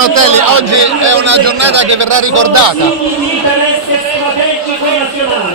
Giovanotelli, oggi è una giornata che verrà ricordata.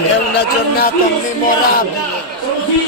È una giornata memorabile,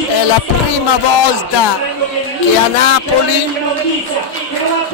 è la prima volta che a Napoli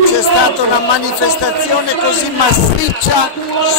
c'è stata una manifestazione così massiccia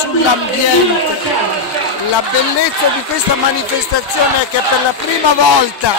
sull'ambiente. La bellezza di questa manifestazione è che per la prima volta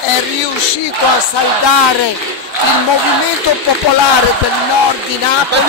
è riuscito a saldare il movimento popolare del nord di Napoli.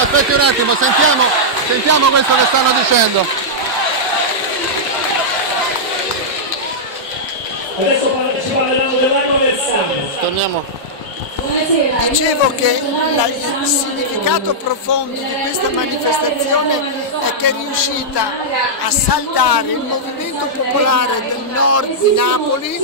Aspetti un attimo, sentiamo questo che stanno dicendo. Adesso ci parleranno dell'acqua del sangue. Torniamo. Dicevo che il significato profondo di questa manifestazione è che è riuscita a saldare il movimento popolare del nord di Napoli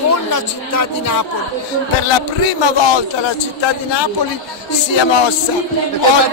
con la città di Napoli. Per la prima volta la città di Napoli si è mossa.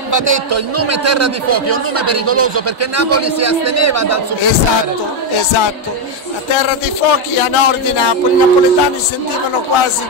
Va detto, il nome Terra di Fuochi è un nome pericoloso perché Napoli si asteneva dal supportare. Esatto. La Terra dei Fuochi a nord di Napoli, i napoletani sentivano quasi...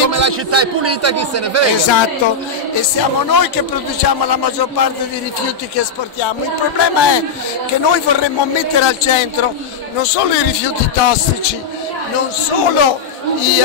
Come la città è pulita, chi se ne frega. Esatto, e siamo noi che produciamo la maggior parte dei rifiuti che esportiamo. Il problema è che noi vorremmo mettere al centro non solo i rifiuti tossici, non solo i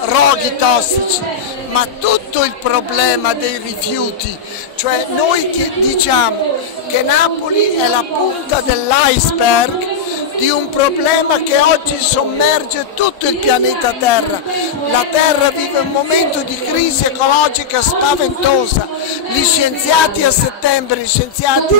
roghi tossici, ma tutto il problema dei rifiuti. Cioè noi diciamo che Napoli è la punta dell'iceberg di un problema che oggi sommerge tutto il pianeta Terra. La Terra vive un momento di crisi ecologica spaventosa. Gli scienziati a settembre, gli scienziati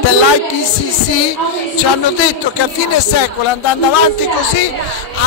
dell'IPCC ci hanno detto che a fine secolo, andando avanti così,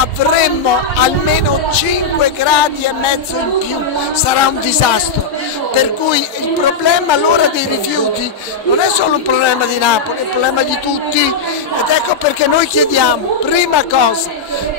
avremmo almeno 5 gradi e mezzo in più. Sarà un disastro. Per cui il problema allora dei rifiuti non è solo un problema di Napoli, è un problema di tutti, ed ecco perché noi chiediamo, prima cosa,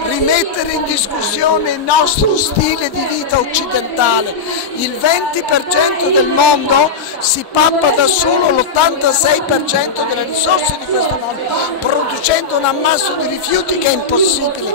rimettere in discussione il nostro stile di vita occidentale. Il 20% del mondo si pappa da solo l'86% delle risorse di questo mondo, producendo un ammasso di rifiuti che è impossibile.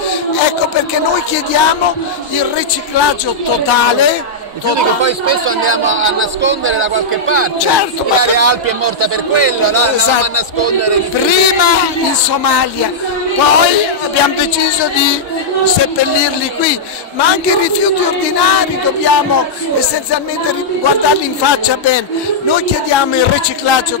Ecco perché noi chiediamo il riciclaggio totale. Rifiuti che poi spesso andiamo a nascondere da qualche parte. Certo, l'area Alpi è morta per quello, no? Andiamo a nascondere prima in Somalia, poi abbiamo deciso di seppellirli qui, ma anche i rifiuti ordinari dobbiamo essenzialmente guardarli in faccia bene. Noi chiediamo il riciclaggio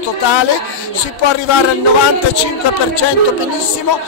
totale, si può arrivare al 95% benissimo,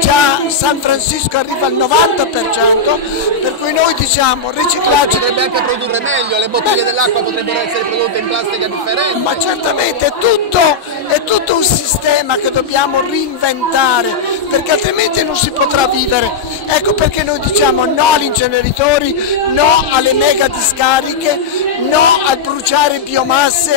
già San Francisco arriva al 90%, per cui noi diciamo riciclaggio. Potrebbe anche produrre meglio, le bottiglie dell'acqua potrebbero essere prodotte in plastica differente. Ma certamente è tutto un sistema che dobbiamo reinventare, perché altrimenti non si potrà vivere. Ecco perché noi diciamo no agli inceneritori, no alle mega discariche, no al bruciare biomasse,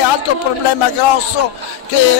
altro problema grosso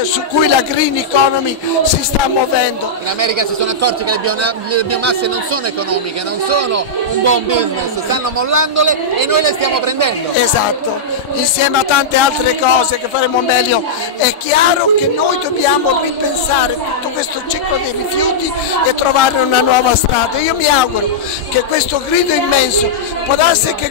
su cui la green economy si sta muovendo. In America si sono accorti che le biomasse non sono economiche, non sono un buon business, stanno mollandole e noi le stiamo prendendo. Esatto, insieme a tante altre cose che faremo meglio. È chiaro che noi dobbiamo ripensare tutto questo ciclo dei rifiuti e trovare una nuova strada. Io mi auguro che questo grido immenso, può darsi che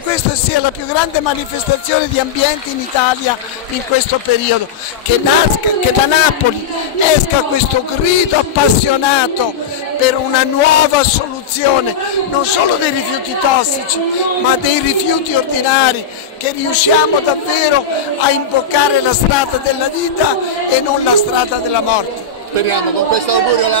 questa sia la più grande manifestazione di ambiente in Italia in questo periodo, che da Napoli esca questo grido appassionato per una nuova soluzione, non solo dei rifiuti tossici, ma dei rifiuti ordinari, che riusciamo davvero a imboccare la strada della vita e non la strada della morte. Speriamo, con questo augurio la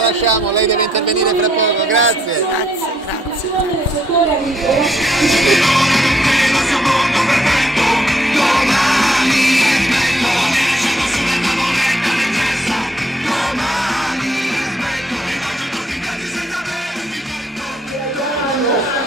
lasciamo, lei deve intervenire fra poco, grazie. Grazie.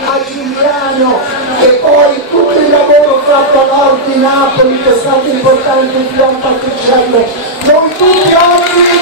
A Giuliano e poi tutto il lavoro fatto a nord di Napoli che è stato importante più a Patriciello. Noi tutti oggi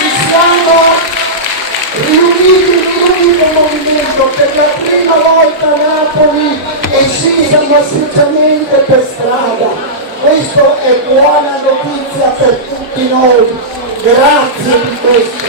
ci siamo riuniti in un unico movimento. Per la prima volta Napoli è scesa massicciamente per strada. Questo è buona notizia per tutti noi. Grazie di questo.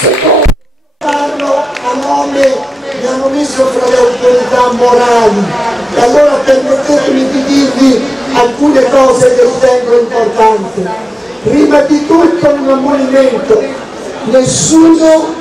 Secondo parlo a nome, mi hanno messo fra le autorità morali, e allora permettetemi di dirvi alcune cose che ritengo importanti. Prima di tutto un ammonimento: nessuno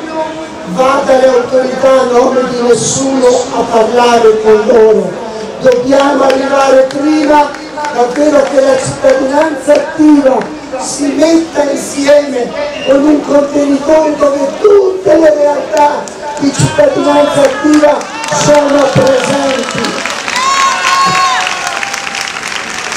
va dalle autorità a nome di nessuno a parlare con loro. Dobbiamo arrivare prima davvero che la cittadinanza attiva si metta insieme con un contenitore dove tutte le realtà di cittadinanza attiva sono presenti.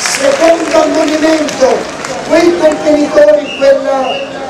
Secondo ammonimento, quei contenitori,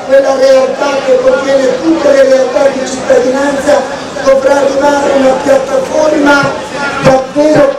quella realtà che contiene tutte le realtà di cittadinanza, dovrà arrivare una piattaforma davvero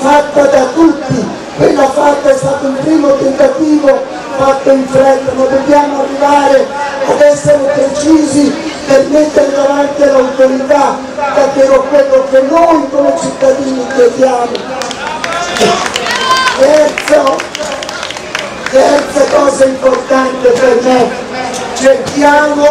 fatta da tutti. Quella fatta è stato un primo tentativo fatto in fretta, ma dobbiamo arrivare ad essere precisi per mettere davanti all'autorità davvero quello che noi come cittadini chiediamo. Terza cosa importante per me: cerchiamo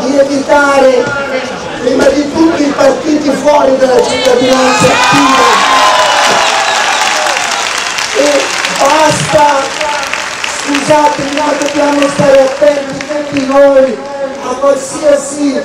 di evitare prima di tutto i partiti fuori dalla cittadinanza attiva. E basta, scusate, noi dobbiamo stare attenti tutti noi a qualsiasi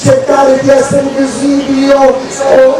cercare di essere visibili o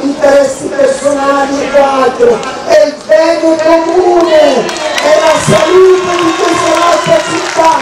interessi personali o altro. È il bene comune, è la salute di questa nostra città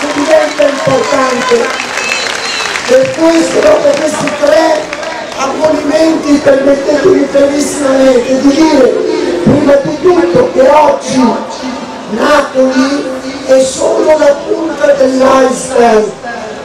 che diventa importante. Per questo, dopo questi 3 ammonimenti, permettetemi brevissimamente di dire prima di tutto che oggi Napoli è solo la punta dell'iceberg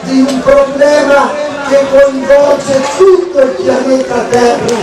di un problema che coinvolge tutto il pianeta Terra.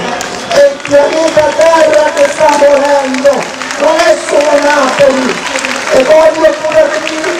È il pianeta Terra che sta morendo, non è solo Napoli. E voglio pure dire,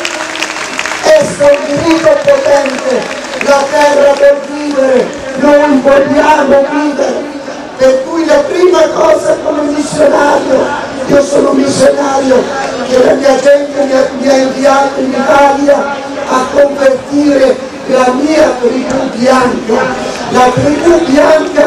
essa è un diritto potente, la Terra per vivere, noi vogliamo vivere. Per cui la prima cosa come missionario, io sono missionario che la mia gente mi ha inviato in Italia a convertire la mia tribù bianca. La tribù bianca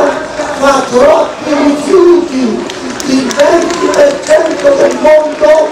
fa troppi rifiuti, il 20% del mondo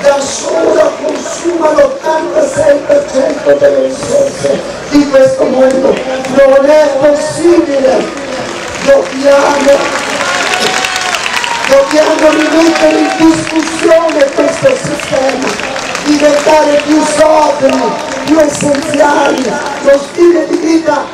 da sola consuma l'86% delle risorse di questo mondo. Non è possibile. Dobbiamo rimettere in discussione questo sistema, diventare più sobri, più essenziali. Lo stile di vita